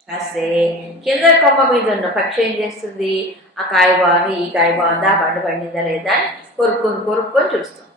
కాస్తే కింద కొమ్మ మీద ఉన్న పక్షి ఏం చేస్తుంది? ఆ కాయ బాగుంది, ఈ కాయ బాగుందా, ఆ పండు పండిందా లేదా అని కొరుక్కొని చూస్తుంది.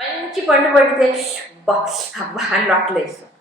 మంచి పండు పండితే అబ్బా అని లొట్టలేస్తుంది.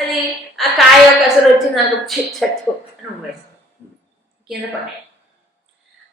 అది ఆ కాయ కసరు వచ్చింది నాకు చెట్టు అని ఉమ్మేస్తుంది కింద పక్షి.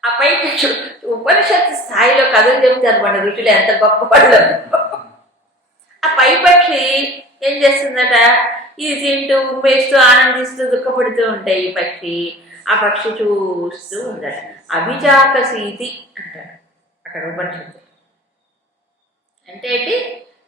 ఆ పై పక్షి ఉపనిషత్తు స్థాయిలో కథలు చెబుతారు మన ఋషులు ఎంత గొప్ప పళ్ళు. ఆ పై పక్షి ఏం చేస్తుందట? ఇది తింటూ ఉమ్మేస్తూ ఆనందిస్తూ దుఃఖపడుతూ ఉంటాయి ఈ పక్షి. ఆ పక్షి చూస్తూ ఉందట. అభిచాకసీతి అంటారు అక్కడ ఉపనిషత్తు. అంటే ఏంటి?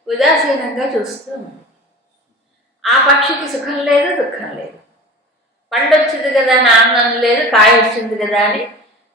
ఉదాసీనంగా చూస్తూ ఉంది. ఆ పక్షికి సుఖం లేదు, దుఃఖం లేదు. పండు వచ్చింది కదా అని ఆనందం లేదు, కాయ వచ్చింది కదా అని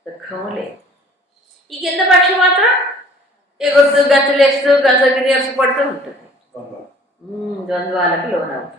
దుఃఖము లేదు. ఈ కింద పక్షి మాత్రం ఎగురుతూ గంతులేస్తూ నీరసపడుతూ ఉంటుంది, ద్వంద్వాలకు లోనవుతుంది.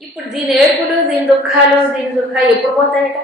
ఇప్పుడు దీని ఏడుపులు, దీని దుఃఖాలు, దీని సుఖాలు ఎప్పుడు పోతాయట?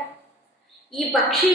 ఈ పక్షి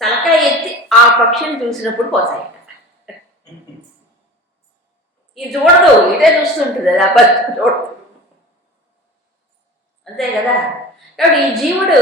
తలకాయ ఎత్తి ఆ పక్షిని చూసినప్పుడు పోతాయట. ఇది చూడదు, ఇటే చూస్తుంటుంది. అది ఆ పక్షి చూడదు, అంతే కదా. కాబట్టి ఈ జీవుడు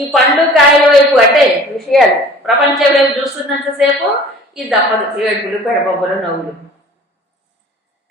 ఈ పండు కాయల వైపు అంటే విషయాలు ప్రపంచం వైపు చూస్తున్నంతసేపు ఈ దప్పదు ఏడుపులు, పెడబొబ్బలు, నవ్వులు.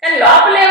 కానీ లోపలే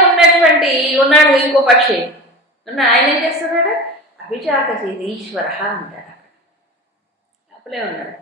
ఉన్నాడు ఇంకో పక్షి ఆయన ఏం చేస్తున్నాడు? అభిచాకసీది ఈశ్వర అంటాడు. లోపలే ఉన్నాడు,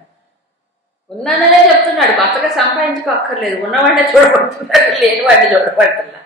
ఉన్నాననే చెప్తున్నాడు. కొత్తగా సంపాదించుకోక్కర్లేదు. ఉన్నవాడినే చూడబడుతున్నాడు, లేనివాడిని చూడబడుతున్నా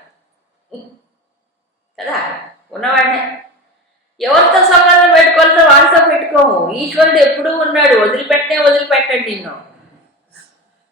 కదా. ఉన్నవాడినే ఎవరితో సంబంధం పెట్టుకోవాలితో వాళ్ళతో పెట్టుకోము. ఈశ్వరుడు ఎప్పుడూ ఉన్నాడు, వదిలిపెట్టండి నిన్ను.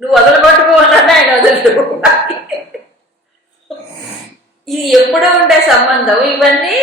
నువ్వు వదలగొట్టుకోవాలన్నా ఆయన వదలడు. ఇది ఎప్పుడూ ఉండే సంబంధం. ఇవన్నీ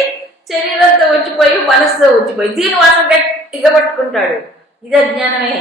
శరీరంతో వచ్చిపోయి మనసుతో వచ్చిపోయి దీని మాత్రం గట్టిగా పట్టుకుంటాడు. ఇది అజ్ఞానమే,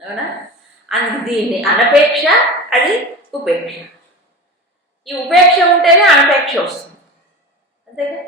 అవునా? అందుకు దీన్ని అనపేక్ష, అది ఉపేక్ష. ఈ ఉపేక్ష ఉంటేనే అనపేక్ష వస్తుంది, అంతేగా.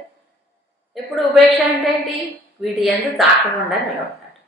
ఎప్పుడు ఉపేక్ష అంటే ఏంటి? వీటి ఎందు తాకకుండా నిలబడ్డాడు.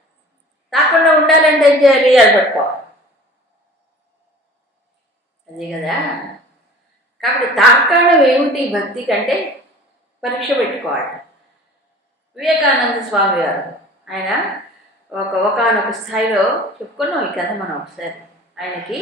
తాకుండా ఉండాలంటే ఏం చేయాలి? అది పట్టుకోవాలి, అదే కదా. కాబట్టి తార్కాణం ఏమిటి భక్తి కంటే? పరీక్ష పెట్టుకోవాలి. వివేకానంద స్వామి గారు ఆయన ఒకనొక స్థాయిలో చెప్పుకున్నాం ఈ కథ మనం ఒకసారి. ఆయనకి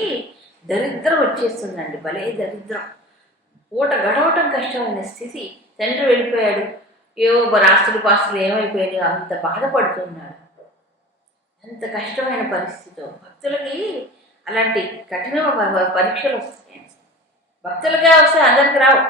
దరిద్రం వచ్చేస్తుందండి, భలే దరిద్రం. పూట గడవటం కష్టమైన స్థితి. తండ్రి వెళ్ళిపోయాడు, ఏవో రాస్తులు పాస్తులు ఏమైపోయాడు, అంత బాధపడుతున్నాడు. ఎంత కష్టమైన పరిస్థితి. భక్తులకి అలాంటి కఠిన పరీక్షలు వస్తాయి. భక్తులకే వస్తే అందరికి రావు.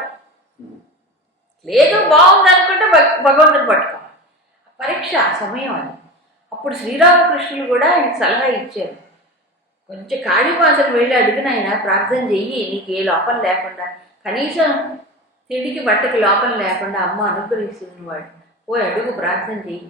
లేదు బాగుంది అనుకుంటే భగవంతుని పట్టుకోవాలి. పరీక్ష సమయం అని. అప్పుడు శ్రీరామకృష్ణులు కూడా ఆయనకు సలహా ఇచ్చారు. కొంచెం కాళీమాతను వెళ్ళి అడిగిన ఆయన ప్రార్థన చెయ్యి, నీకు ఏ లోపం లేకుండా, కనీసం తిండికి బట్టకి లోపం లేకుండా అమ్మ అనుగ్రహిస్తుంది వాడు, పోయి అడుగు, ప్రార్థన చెయ్యి.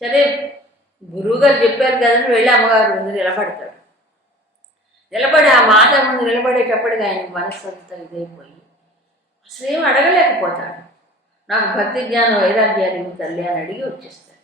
సరే గురువుగారు చెప్పారు కదని వెళ్ళి అమ్మగారు ముందు నిలబడతాడు. నిలబడి ఆ మాత ముందు నిలబడేటప్పటికి ఆయన మనస్సు అంతా ఇదైపోయి అసలేం అడగలేకపోతాడు. నాకు భక్తి జ్ఞానం వైరాగ్యాలు తల్లి అని అడిగి వచ్చేస్తాడు.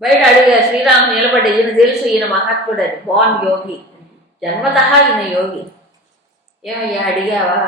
బయట అడిగా శ్రీరాముడు నిలబడి, ఈయన తెలుసు ఈయన మహాత్ముడు అని, బోర్న్ యోగి, జన్మత ఈయన యోగి. ఏమయ్యా అడిగావా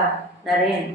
నరేన్,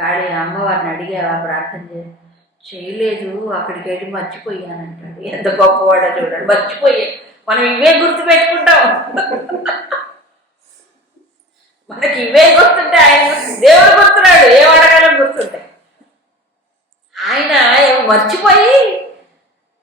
కాళీ అమ్మవారిని అడిగావా ప్రార్థన చేయలేదు, అక్కడికి వెళ్ళి మర్చిపోయానంటాడు. ఎంత గొప్పవాడో చూడండి, మర్చిపోయా. మనం ఇవే గుర్తు పెట్టుకుంటాం, మనకి ఇవే గుర్తుంటే ఆయన దేవుడు గుర్తున్నాడు, ఏం అడగాలని గుర్తుంటాయి. ఆయన మర్చిపోయి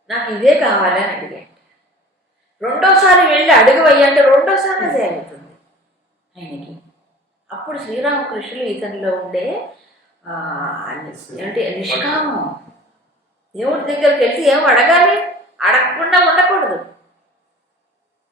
నాకు ఇదే కావాలని అడిగాడు. రెండోసారి వెళ్ళి అడుగువయ్యా అంటే రెండోసారి అదే అవుతుంది ఆయనకి. అప్పుడు శ్రీరామకృష్ణులు ఇతనిలో ఉండే అంటే నిష్కామం. దేవుడి దగ్గరికి వెళ్తే ఏం అడగాలి, అడగకుండా ఉండకూడదు.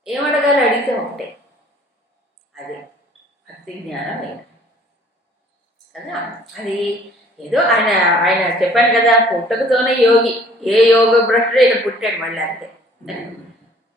ఏం అడగాలి, అడిగితే ఉంటే అదే భక్తి జ్ఞానం లేదు కదా. అది ఏదో ఆయన ఆయన చెప్పాను కదా, పుట్టకతోనే యోగి. ఏ యోగ భ్రష్టుడు ఇక్కడ పుట్టాడు మళ్ళీ అంతే.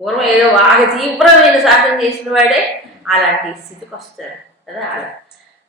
పూర్వం ఏదో బాగా తీవ్రమైన సాధన చేసిన వాడే అలాంటి స్థితికి వస్తాడు కదా అలా.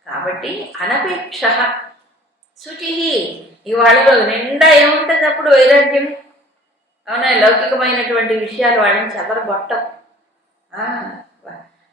కాబట్టి అనపేక్ష శుచి. ఇవాళలో నిండా ఏముంటుంది అప్పుడు? వైరాగ్యమే. అవునా? లౌకికమైనటువంటి విషయాలు వాళ్ళని చెదరగొట్టం.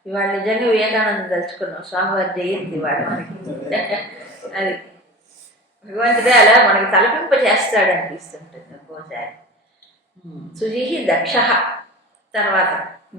ఇవాళ నిజంగా వివేకానంద తలుచుకున్నాం, స్వామివారి జయంతి వాడు మనకి. అది భగవంతుడే అలా మనకి తలపింప చేస్తాడు అనిపిస్తుంటుంది ఒక్కోసారి. శుచి దక్ష. తర్వాత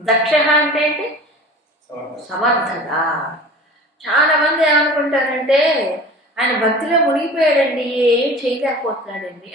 దక్ష అంటే ఏంటి? సమర్థత. చాలా మంది ఏమనుకుంటారంటే ఆయన భక్తిలో మునిగిపోయాడండి, ఏం చేయలేకపోతున్నాడండి.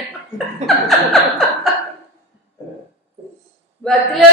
భక్తిలో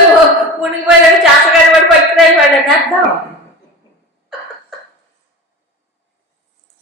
మునిగిపోయాడు, చేతగాని వాడు భక్తులైన వాడు అని అర్థం.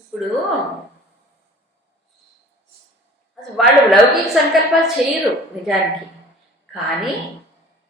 ఇప్పుడు అసలు వాళ్ళు లౌకిక సంకల్పాలు చేయరు నిజానికి. కానీ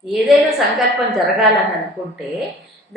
ఏదైనా సంకల్పం జరగాలని అనుకుంటే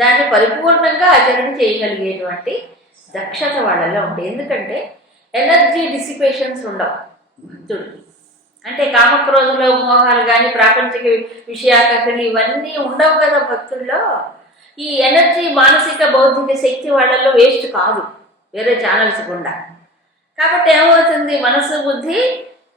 దాన్ని పరిపూర్ణంగా ఆచరణ చేయగలిగేటువంటి దక్షత వాళ్ళలో ఉంటాయి. ఎందుకంటే ఎనర్జీ డిసిపేషన్స్ ఉండవు భక్తుడికి. అంటే కామక్రోధులు, మోహాలు కానీ ప్రాపంచిక విషయాకర్షణ ఇవన్నీ ఉండవు కదా భక్తుల్లో. ఈ ఎనర్జీ, మానసిక బౌద్ధిక శక్తి వాళ్ళల్లో వేస్ట్ కాదు వేరే ఛానల్స్ గుండా. కాబట్టి ఏమవుతుంది? మనసు బుద్ధి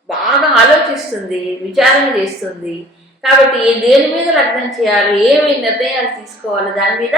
బాగా ఆలోచిస్తుంది, విచారణ చేస్తుంది. కాబట్టి దేని మీద లగ్నం చేయాలి, ఏమి నిర్ణయాలు తీసుకోవాలి, దాని మీద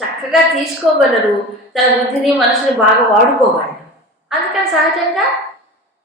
చక్కగా తీసుకోగలరు. తన బుద్ధిని మనసుని బాగా వాడుకోగలరు. అందుకని సహజంగా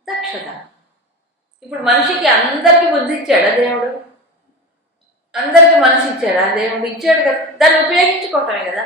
దక్షత. ఇప్పుడు మనిషికి అందరికీ బుద్ధి ఇచ్చాడా దేవుడు? అందరికీ మనసు ఇచ్చాడా దేవుడు? ఇచ్చాడు కదా, దాన్ని ఉపయోగించుకోవటమే కదా.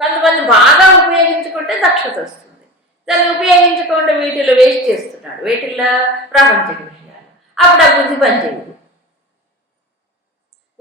కొంతమంది బాగా ఉపయోగించుకుంటే దక్షత వస్తుంది, దాన్ని ఉపయోగించకుండా వీటిలో వేస్ట్ చేస్తున్నాడు, వీటిల్లో ప్రాపంచిక విషయాలు. అప్పుడు ఆ బుద్ధి పనిచేయదు.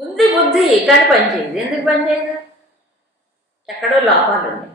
ఉంది బుద్ధి కానీ పనిచేయదు. ఎందుకు పనిచేయదు? ఎక్కడో లోపాలు ఉన్నాయి,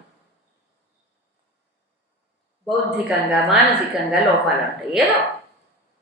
బౌద్ధికంగా మానసికంగా లోపాలు ఉంటాయి.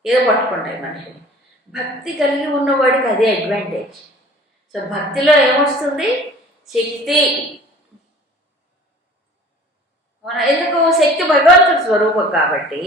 ఏదో పట్టుకుంటాయి మనిషిని. భక్తి కలిగి ఉన్నవాడికి అదే అడ్వాంటేజ్. సో భక్తిలో ఏమొస్తుంది? శక్తి. ఎందుకు? శక్తి భగవంతుడి స్వరూపం కాబట్టి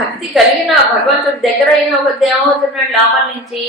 భక్తి కలిగిన భగవంతుడి దగ్గర అయిన ఒక ఏమవుతున్నాడు లోపల నుంచి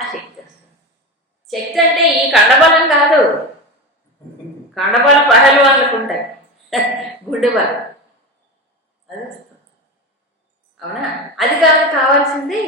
ఆ శక్తి వస్తుంది. శక్తి అంటే ఈ కండబలం కాదు, కండబల పహలు వాళ్ళకు ఉంటాయి, గుండె బలం అది వస్తుంది. అవునా? అది కాదు కావాల్సింది.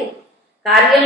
కార్య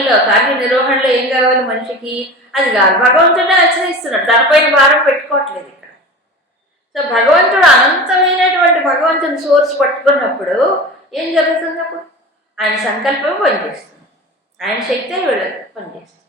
నిర్వహణలో ఏం కావాలి మనిషికి? అది కాదు. భగవంతుడే ఆశ్రయిస్తున్నాడు, దానిపైన భారం పెట్టుకోవట్లేదు ఇక్కడ. సో భగవంతుడు అనంతమైనటువంటి భగవంతుని సోర్స్ పట్టుకున్నప్పుడు ఏం జరుగుతుంది? అప్పుడు ఆయన సంకల్పం పనిచేస్తుంది, ఆయన శక్తే వీళ్ళకి పనిచేస్తుంది.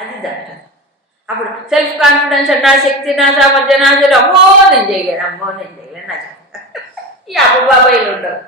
అది దక్షత. అప్పుడు సెల్ఫ్ కాన్ఫిడెన్స్, నా శక్తి, నా సామర్థ్యం, నా శక్తి, అమ్మో నేను చేయలేను నా ఈ అబ్బబాబాయిలు ఉండవు.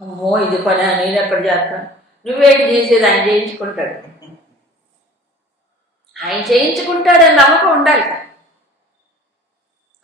అమ్మో ఇది పని నేను ఎక్కడ చేస్తాను, నువ్వేంటి చేసేది? ఆయన చేయించుకుంటాడు, ఆయన చేయించుకుంటాడని నమ్మకం ఉండాలి కదా.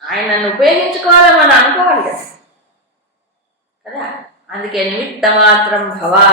ఆయన నన్ను ఉపయోగించుకోవాలని మనం అనుకోవాలి కదా. అందుకే నిమిత్త మాత్రం భవా.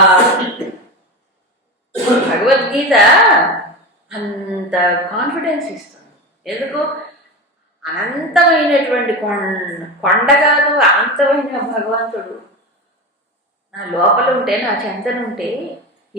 భగవద్గీత అంత కాన్ఫిడెన్స్ ఇస్తుంది. ఎందుకు? అనంతమైనటువంటి కొండ కాదు, అనంతమైన భగవంతుడు నా లోపల ఉంటే, నా చెంతనుంటే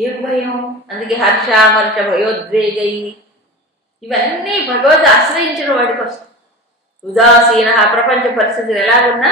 ఏం భయం? అందుకే హర్షామర్ష భయోద్వేగై ఇవన్నీ భగవద్ ఆశ్రయించిన వాడికి వస్తాయి. ఉదాసీన ప్రపంచ పరిస్థితులు ఎలాగున్నా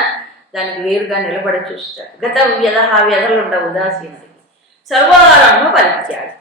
దానికి వేరుగా నిలబడి చూస్తాడు. గత వ్యధలు ఉండవు ఉదాసీనుడికి. సర్వారంభ పరిత్యాగం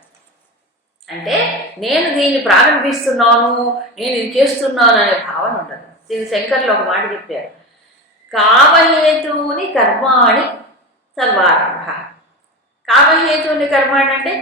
అంటే నేను దీన్ని ప్రారంభిస్తున్నాను, నేను ఇది చేస్తున్నాను అనే భావన ఉండదు. దీని శంకర్లు ఒక మాట చెప్పారు, కామహేతువుని కర్మాణి సర్వారంభ. కామహేతువుని కర్మాణి అంటే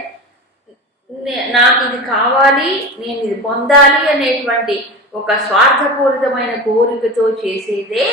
నాకు ఇది కావాలి, నేను ఇది పొందాలి అనేటువంటి ఒక స్వార్థపూరితమైన కోరికతో చేసేదే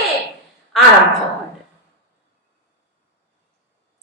ఆరంభం అంటే.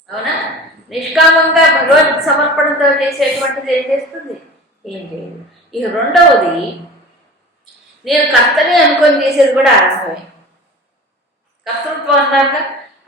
అవునా? నిష్కామంగా భగవద్ సమర్పణతో చేసేటువంటిది ఏం చేస్తుంది? ఏం చేయదు. ఇక రెండవది, నేను కర్తనే అనుకొని చేసేది కూడా ఆరంభమే. కర్తృత్వం అన్నాక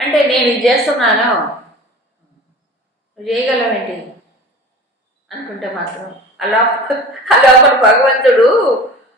అంటే నేను ఇది చేస్తున్నాను, నువ్వు చేయగలవేంటి అనుకుంటే మాత్రం అలా భగవంతుడు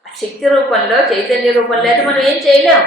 ఆ శక్తి రూపంలో, చైతన్య రూపంలో అయితే మనం ఏం చేయలేము.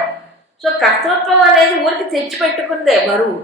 సో కర్తృత్వం అనేది ఊరికి తెచ్చిపెట్టుకుందే బరువు.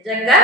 నిజంగా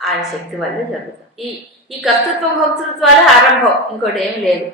ఆయన శక్తి వల్ల జరుగుతుంది. ఈ ఈ కర్తృత్వ భక్తృత్వాలే ఆరంభం, ఇంకోటి ఏం లేదు.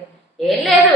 ఏం లేదు,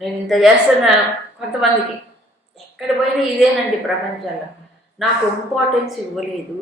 నేను ఇంత చేస్తున్నాను కొంతమందికి. ఎక్కడ పోయినా ఇదేనండి ప్రపంచంలో. నాకు ఇంపార్టెన్స్ ఇవ్వలేదు.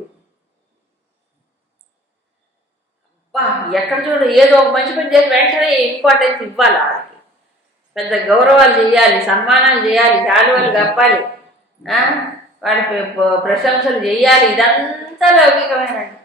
ఎక్కడ చూడు ఏదో ఒక మంచి పని చేసి వెంటనే ఇంపార్టెన్స్ ఇవ్వాలి. వాళ్ళకి పెద్ద గౌరవాలు చేయాలి, సన్మానాలు చేయాలి, శాలువాలు కప్పాలి, వాడి ప్రశంసలు చేయాలి. ఇదంతా లౌకికమేనండి.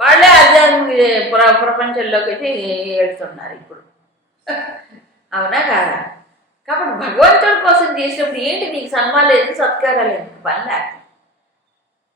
వాళ్ళే ఆధ్యాత్మిక ప్రపంచంలోకి వచ్చి వెళ్తున్నారు ఇప్పుడు. అవునా కాదా? కాబట్టి భగవంతుడి కోసం చేసినప్పుడు ఏంటి నీకు సన్మానం లేదు, సత్కారాలు ఎందుకు, పని లేక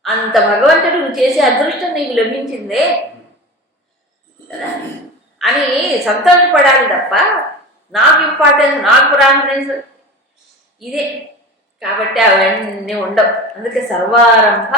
అంత భగవంతుడు నువ్వు చేసే అదృష్టం నీకు లభించిందే కదా అని సంతోషపడాలి తప్ప నాకు ఇంపార్టెన్స్, నాకు ప్రాముఖ్యత ఇదే. కాబట్టి అవన్నీ ఉండవు. అందుకే సర్వారంభ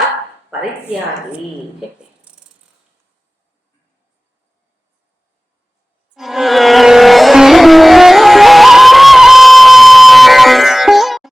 పరిత్యాగి చెప్పి